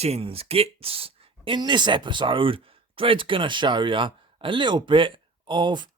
Greetings, gits. In this episode, Dread's going to show you a little bit of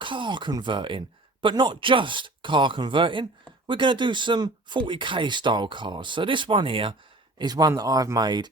car converting, but not just car converting. We're going to do some 40k style cars. So this one here is one that I've made,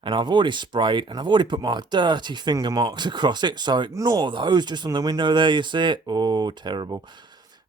and I've already sprayed, and I've already put my dirty finger marks across it, so ignore those. Just on the window there, you see it. Oh, terrible.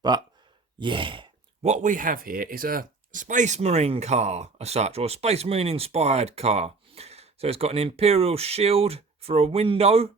But yeah, what we have here is a Space Marine car as such, or a Space Marine inspired car. So it's got an Imperial shield for a window.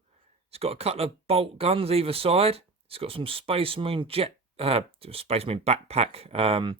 It's got a couple of bolt guns either side. It's got some Space Marine Space Marine backpack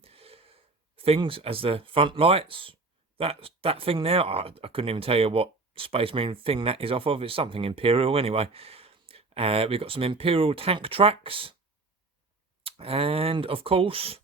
things as the front lights. That thing now, I couldn't even tell you what Space Marine thing that is off of. It's something Imperial anyway. We've got some Imperial tank tracks. And of course,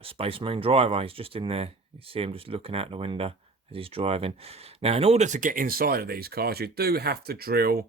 a Space Marine driver. He's just in there. You see him just looking out the window as he's driving. Now, in order to get inside of these cars, you do have to drill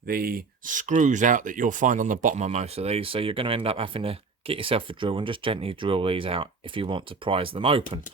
the screws out that you'll find on the bottom of most of these. So you're going to end up having to get yourself a drill and just gently drill these out if you want to prise them open.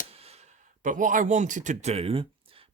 But what I wanted to do,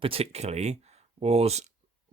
particularly, was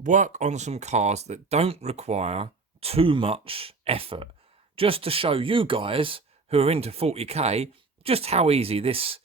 work on some cars that don't require too much effort. Just to show you guys who are into 40k just how easy this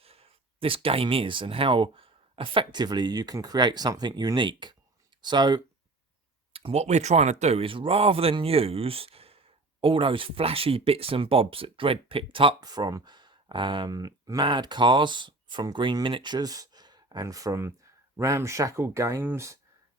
game is and how effectively you can create something unique. So what we're trying to do is, rather than use all those flashy bits and bobs that Dread picked up from Mad Cars, from Green Miniatures, and from Ramshackle Games,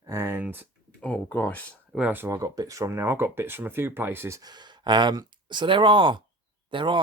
and oh gosh, where else have I got bits from now? I've got bits from a few places. So there are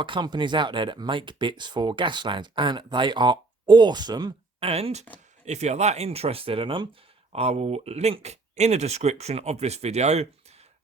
companies out there that make bits for Gaslands, and they are awesome. And if you're that interested in them, I will link in the description of this video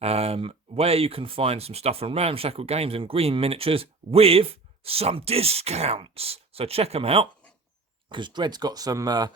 where you can find some stuff from Ramshackle Games and Green Miniatures with some discounts. So check them out, because Dread's got some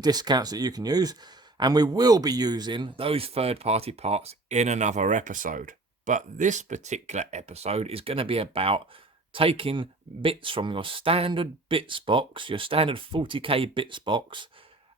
discounts that you can use, and we will be using those third-party parts in another episode. But this particular episode is going to be about taking bits from your standard bits box, your standard 40k bits box,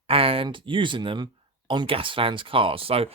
and using them on Gaslands cars. So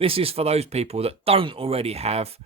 this is for those people that don't already have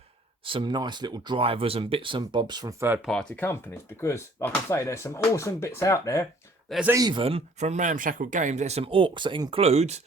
some nice little drivers and bits and bobs from third-party companies. Because, like I say, there's some awesome bits out there. There's even, from Ramshackle Games, there's some Orks that includes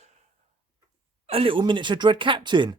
a little miniature Dread Kaptin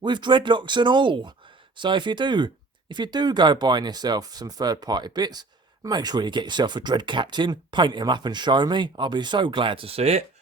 with dreadlocks and all. So if you do go buying yourself some third-party bits, make sure you get yourself a Dread Kaptin, paint him up and show me. I'll be so glad to see it.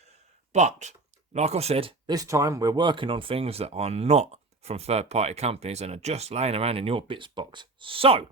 But, like I said, this time we're working on things that are not from third-party companies and are just laying around in your bits box. So,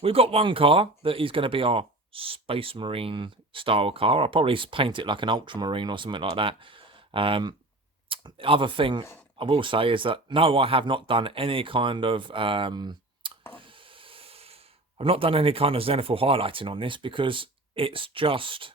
we've got one car that is going to be our Space Marine style car. I'll probably paint it like an Ultramarine or something like that. Other thing I will say is that no, I have not done any kind of zenithal highlighting on this, because it's just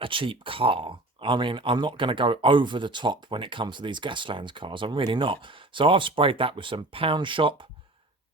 a cheap car. I mean, I'm not going to go over the top when it comes to these Gaslands cars. I'm really not. So I've sprayed that with some Pound Shop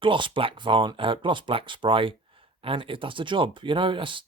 gloss black spray, and it does the job. You know, it's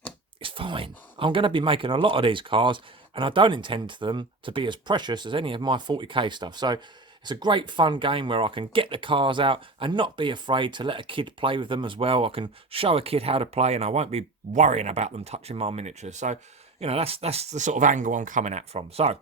fine. I'm going to be making a lot of these cars, and I don't intend them to be as precious as any of my 40k stuff. So it's a great fun game where I can get the cars out and not be afraid to let a kid play with them as well. I can show a kid how to play, and I won't be worrying about them touching my miniatures. So, you know, that's the sort of angle I'm coming at from. So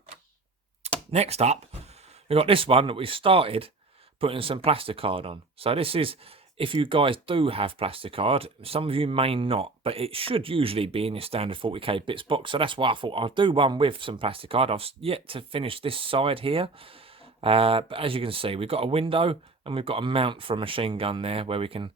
next up, we've got this one that we started putting some plasticard on. So this is, if you guys do have plasticard, some of you may not, but it should usually be in your standard 40k bits box. So that's why I thought I'll do one with some plasticard. I've yet to finish this side here. But as you can see, we've got a window and we've got a mount for a machine gun there where we can,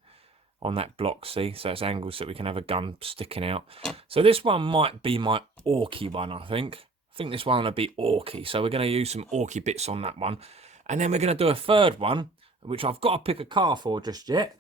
on that block, see? So it's angled so we can have a gun sticking out. So this one might be my Orky one, I think. I think this one will be Orky. So we're going to use some Orky bits on that one. And then we're going to do a third one, which I've got to pick a car for just yet.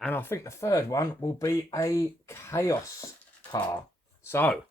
And I think the third one will be a Chaos car. So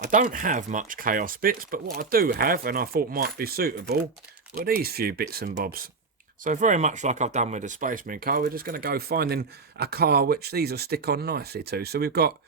I don't have much Chaos bits, but what I do have, and I thought might be suitable, were these few bits and bobs. So very much like I've done with the Space Marine car, we're just going to go finding a car which these will stick on nicely to. So we've got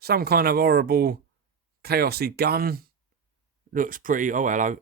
some kind of horrible chaosy gun Looks pretty, oh hello,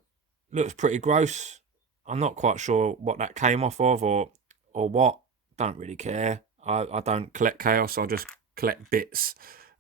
looks pretty gross. I'm not quite sure what that came off of or what. Don't really care. I don't collect chaos, I just collect bits.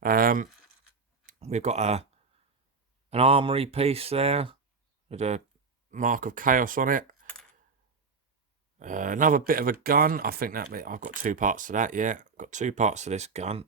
We've got an armory piece there with a mark of chaos on it. Another bit of a gun. I think that bit, I've got two parts to that. Yeah, I've got two parts to this gun.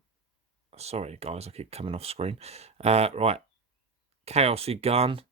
Sorry guys, I keep coming off screen. Right, chaosy gun.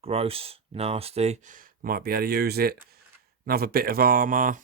Gross, nasty. Might be able to use it. Another bit of armor.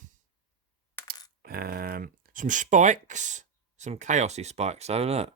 Some spikes. Some chaosy spikes though, look.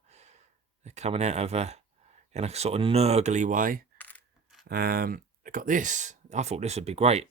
They're coming out of in a sort of nurgly way. I got this. I thought this would be great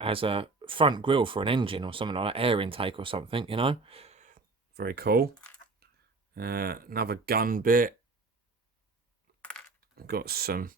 as a front grille for an engine or something like that, air intake or something, you know. Very cool. Another gun bit. Got some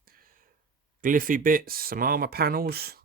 glyphy bits, some armor panels.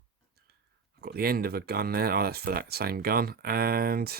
I've got the end of a gun there. Oh, that's for that same gun. And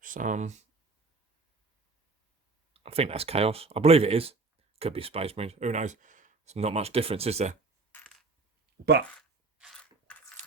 some, I think that's chaos. I believe it is. Could be Space Marines. Who knows? There's not much difference, is there? But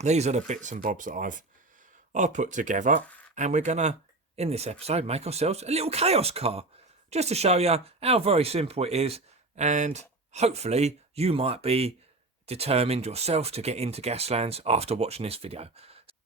these are the bits and bobs that I've put together, and we're gonna, in this episode, make ourselves a little chaos car, just to show you how very simple it is, and hopefully you might be determined yourself to get into Gaslands after watching this video.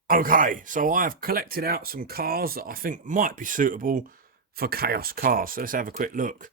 Okay, so I have collected out some cars that I think might be suitable for chaos cars. So let's have a quick look.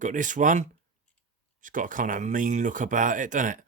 Got this one. It's got a kind of mean look about it, doesn't it?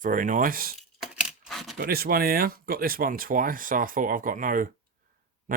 Very nice. Got this one here. Got this one twice, so I thought I've got no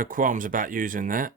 qualms about using that.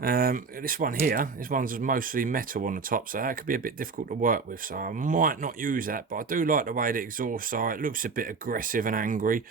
This one here, this one's mostly metal on the top, so that could be a bit difficult to work with, so I might not use that, but I do like the way the exhausts are. It looks a bit aggressive and angry,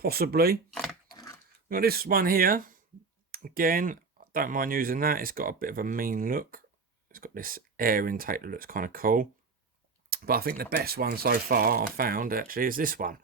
possibly. Got this one here. Again, I don't mind using that. It's got a bit of a mean look. It's got this air intake that looks kind of cool. But I think the best one so far I've found actually is this one.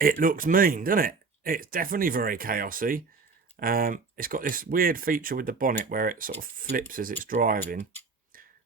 It looks mean, doesn't it? It's definitely very chaosy. It's got this weird feature with the bonnet where it sort of flips as it's driving.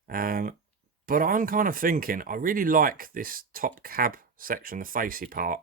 But I'm kind of thinking, I really like this top cab section, the facey part,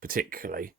particularly.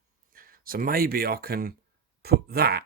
So maybe I can put that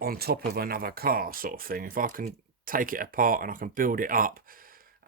on top of another car sort of thing. If I can take it apart and I can build it up,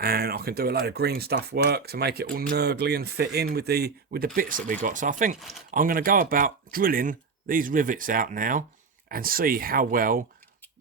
and I can do a load of green stuff work to make it all nurgly and fit in with the bits that we got. So I think I'm going to go about drilling these rivets out now and see how well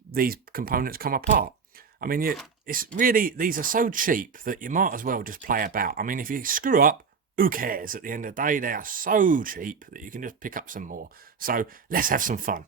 these components come apart. I mean, it's really, these are so cheap that you might as well just play about. I mean, if you screw up, who cares? At the end of the day, they are so cheap that you can just pick up some more. So let's have some fun.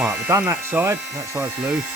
Right, we've done that side. That side's loose.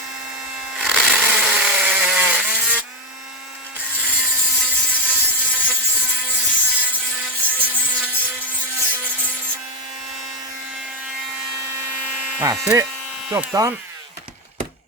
That's it. Job done.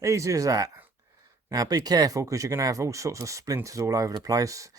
Easy as that. Now be careful because you're going to have all sorts of splinters all over the place.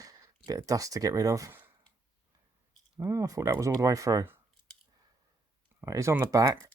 Bit of dust to get rid of. Oh, I thought that was all the way through. Right, he's on the back.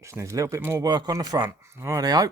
Just needs a little bit more work on the front. Rightio.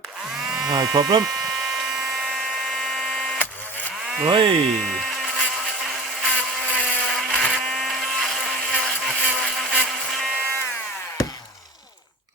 No problem. Whee!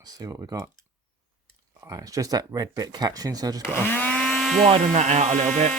See what we got. Right, it's just that red bit catching, so I just got to widen that out a little bit.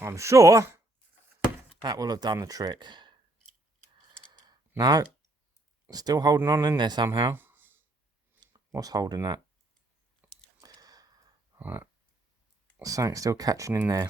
I'm sure that will have done the trick. No, still holding on in there somehow. What's holding that? Right, something's still catching in there.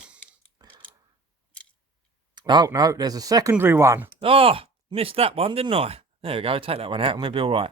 Oh, no, there's a secondary one. Oh, missed that one, didn't I? There we go, take that one out and we'll be all right.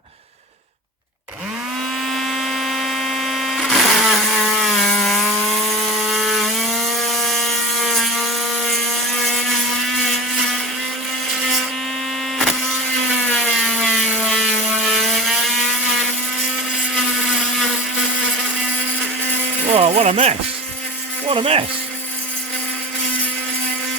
Oh, what a mess. What a mess.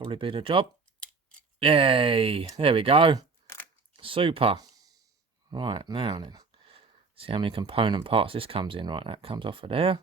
probably be the job. Yay! There we go. Super. Right, now then. See how many component parts this comes in. Right, that comes off of there.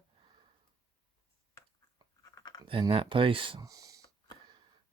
Then that piece.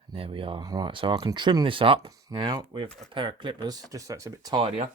And there we are. Right, so I can trim this up now with a pair of clippers, just so it's a bit tidier.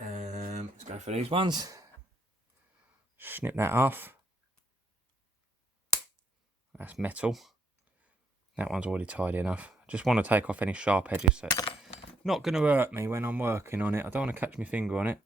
Let's go for these ones. Snip that off. That's metal. That one's already tidy enough. Just want to take off any sharp edges, so it's not going to hurt me when I'm working on it. I don't want to catch my finger on it.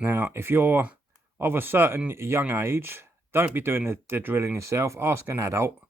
Now, if you're of a certain young age, don't be doing the drilling yourself. Ask an adult.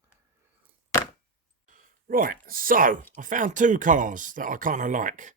Right, so I found two cars that I kind of like.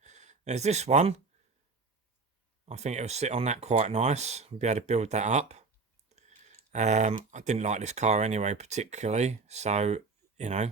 There's this one. I think it'll sit on that quite nice. I'll be able to build that up. I didn't like this car anyway particularly, so, you know,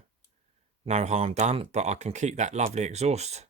no harm done. But I can keep that lovely exhaust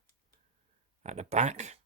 at the back.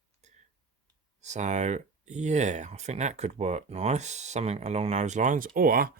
So, yeah, I think that could work nice. Something along those lines. Or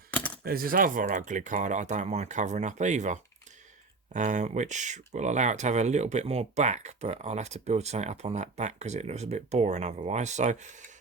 there's this other ugly car that I don't mind covering up either. Which will allow it to have a little bit more back, but I'll have to build something up on that back because it looks a bit boring otherwise. So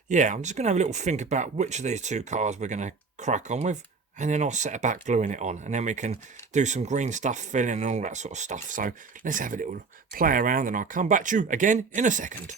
yeah, I'm just going to have a little think about which of these two cars we're going to crack on with, and then I'll set about gluing it on, and then we can do some green stuff filling and all that sort of stuff. So let's have a little play around, and I'll come back to you again in a second.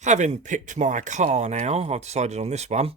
Having picked my car now, I've decided on this one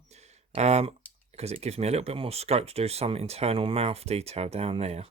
because it gives me a little bit more scope to do some internal mouth detail down there.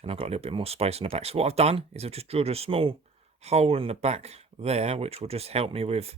And I've got a little bit more space in the back. So what I've done is I've just drilled a small hole in the back there, which will just help me with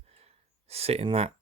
sitting that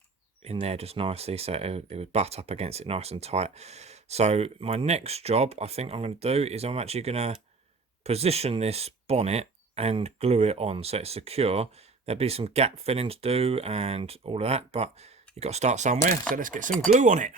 in there just nicely, so it would butt up against it nice and tight. So my next job I think I'm going to do is I'm actually going to position this bonnet and glue it on so it's secure. There'll be some gap filling to do and all of that, but you've got to start somewhere, so let's get some glue on it.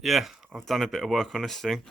Yeah, I've done a bit of work on this thing.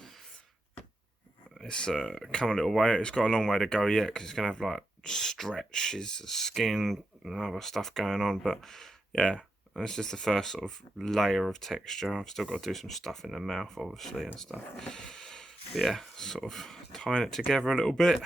It's come a little way. It's got a long way to go yet because it's going to have like stretches, skin and other stuff going on. But yeah, this is the first sort of layer of texture. I've still got to do some stuff in the mouth obviously and stuff. But yeah, sort of tying it together a little bit.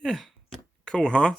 Yeah, cool, huh?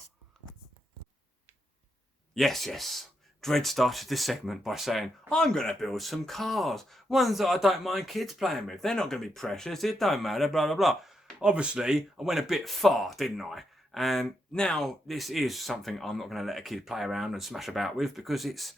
Yes. Dread started this segment by saying, I'm going to build some cars, ones that I don't mind kids playing with. They're not going to be precious, it don't matter, blah, blah, blah. Obviously, I went a bit far, didn't I? And now this is something I'm not going to let a kid play around and smash about with because it's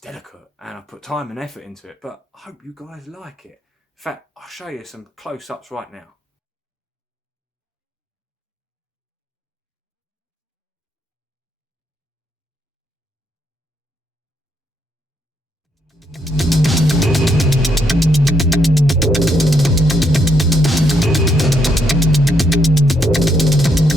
delicate and I put time and effort into it. But I hope you guys like it. In fact, I'll show you some close-ups right now.